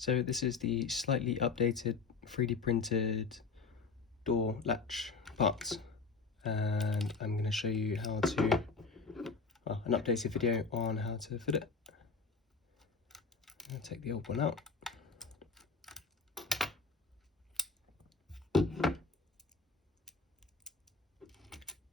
So this is the slightly updated 3D printed door latch parts, and I'm going to show you how to, an updated video on how to fit it. I'm going to take the old one out.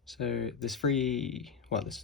So the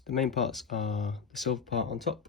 main parts are the silver part on top,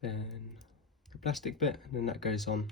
then the plastic bit, and then that goes on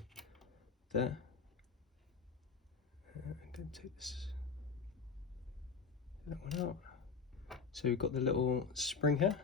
there. I'm going to take that one out. So we've got the little spring here.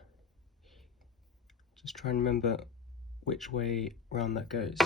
Just try and remember which way round that goes.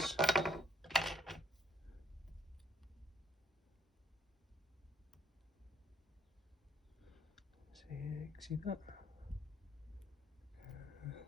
See that?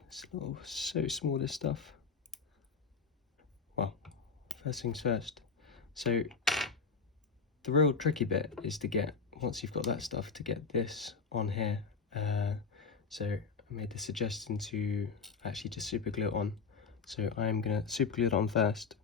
It's so small, this stuff. Well, first things first. So the real tricky bit is to get, once you've got that stuff, to get this on here. So I made the suggestion to actually just super glue it on. So I'm gonna super glue it on first,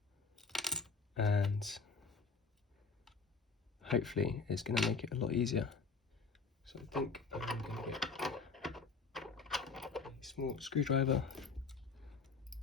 and hopefully it's gonna make it a lot easier. So I think I'm gonna get a small screwdriver,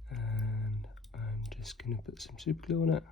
and I'm just gonna put some super glue on it,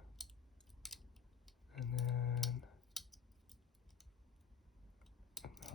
and then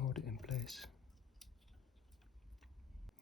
hold it in place.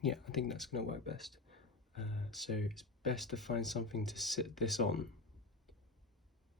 Yeah, I think that's going to work best. So it's best to find something to sit this on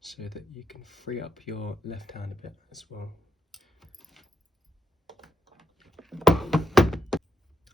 so that you can free up your left hand a bit as well.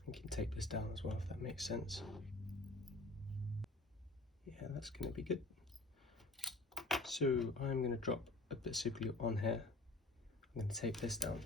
You can take this down as well, if that makes sense. Yeah, that's going to be good. So I'm going to drop a bit of super glue on here. I'm going to tape this down.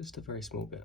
Just a very small bit.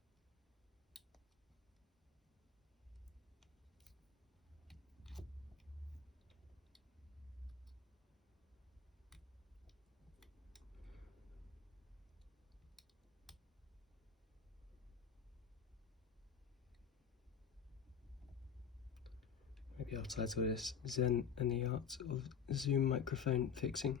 Maybe I'll title this Zen and the Art of Zoom Microphone Fixing.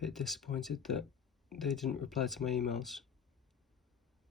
Bit disappointed that they didn't reply to my emails,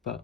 but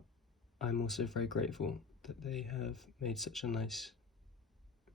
I'm also very grateful that they have made such a nice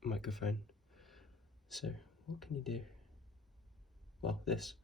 microphone. So what can you do? Well, this.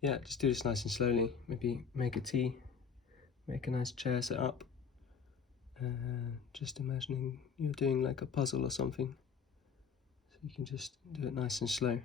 Yeah, just do this nice and slowly. Maybe make a tea, make a nice chair set up. Just imagining you're doing like a puzzle or something. So you can just do it nice and slow,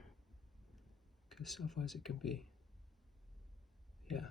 because otherwise it can be, yeah.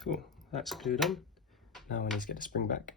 Cool, that's glued on. Now I need to get the spring back.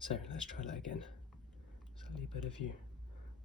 So let's try that again. Slightly better view.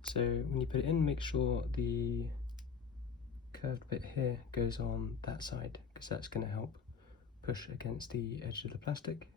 So when you put it in, make sure the curved bit here goes on that side, because that's going to help push against the edge of the plastic.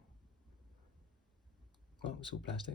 Well, it's all plastic,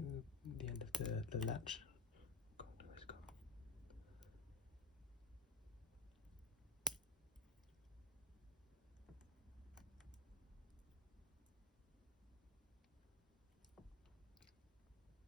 the end of the latch. God, where's it gone?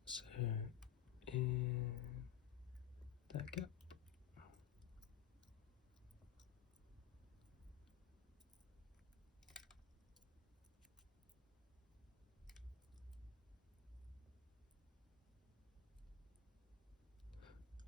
So in that gap.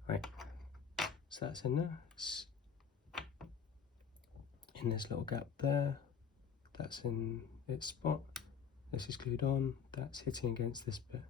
Right, so that's in there. It's in this little gap there. That's in its spot. This is glued on. That's hitting against this bit.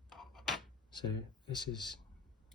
So this is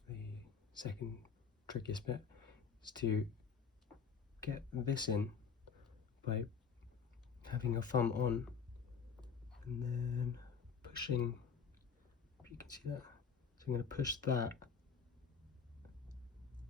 the second trickiest bit, is to get this in by having your thumb on and then pushing, if you can see that. So I'm going to push that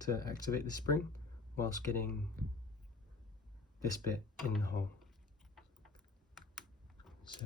to activate the spring whilst getting this bit in the hole. So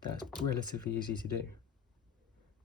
that's relatively easy to do.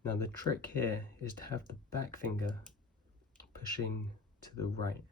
Now the trick here is to have the back finger pushing to the right.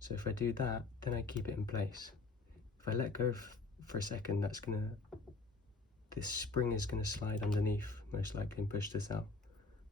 So if I do that, then I keep it in place. If I let go for a second, this spring is going to slide underneath most likely and push this out.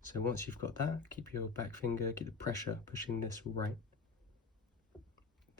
So once you've got that, keep your back finger, keep the pressure pushing this right.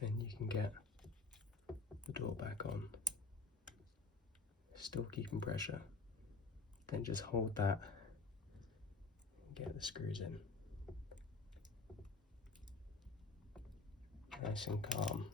Then you can get the door back on. Still keeping pressure. Then just hold that and get the screws in. Nice and calm.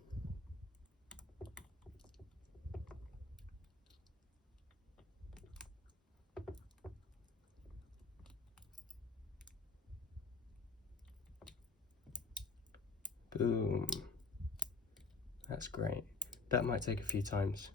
Boom. That's great. That might take a few times.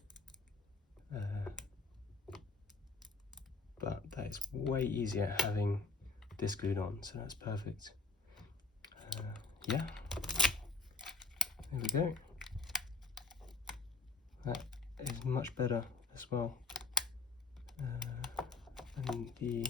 But that is way easier having this glued on, so that's perfect. Yeah, there we go. That is much better as well than the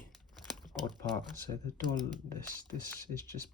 odd part. So the door, this is just,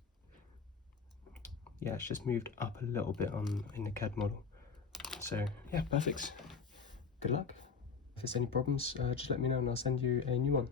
yeah, it's just moved up a little bit in the CAD model. So yeah, perfect. Good luck. If there's any problems, just let me know and I'll send you a new one.